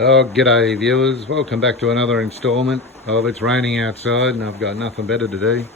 Oh, g'day viewers. Welcome back to another instalment of It's Raining Outside and I've got nothing better to do.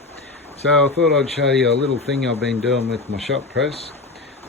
So I thought I'd show you a little thing I've been doing with my shop press.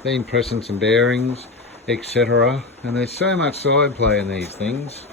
Been pressing some bearings, etc. And there's so much side play in these things.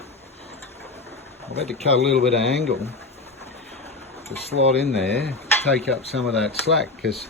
I've had to cut a little bit of angle to slot in there, take up some of that slack, because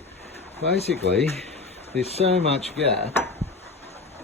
basically there's so much gap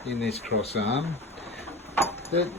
in this cross arm that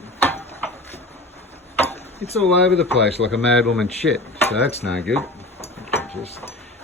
it's all over the place like a mad woman's shit, so that's no good.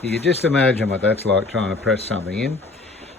You can just imagine what that's like trying to press something in,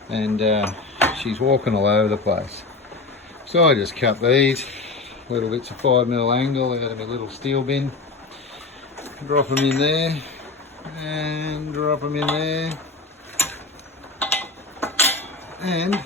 and she's walking all over the place. So I just cut these little bits of 5mm angle out of my little steel bin, drop them in there, and drop them in there, and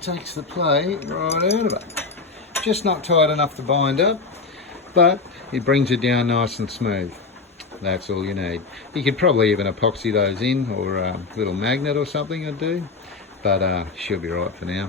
takes the play right out of it. Just not tight enough to bind up, but it brings it down nice and smooth. That's all you need. You could probably even epoxy those in, or a little magnet or something I'd do, but she'll be right for now.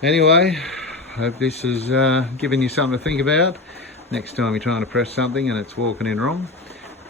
Anyway, hope this has given you something to think about next time you're trying to press something and it's walking in wrong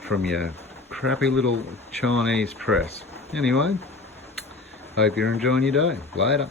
from your crappy little Chinese press. Anyway, hope you're enjoying your day. Later.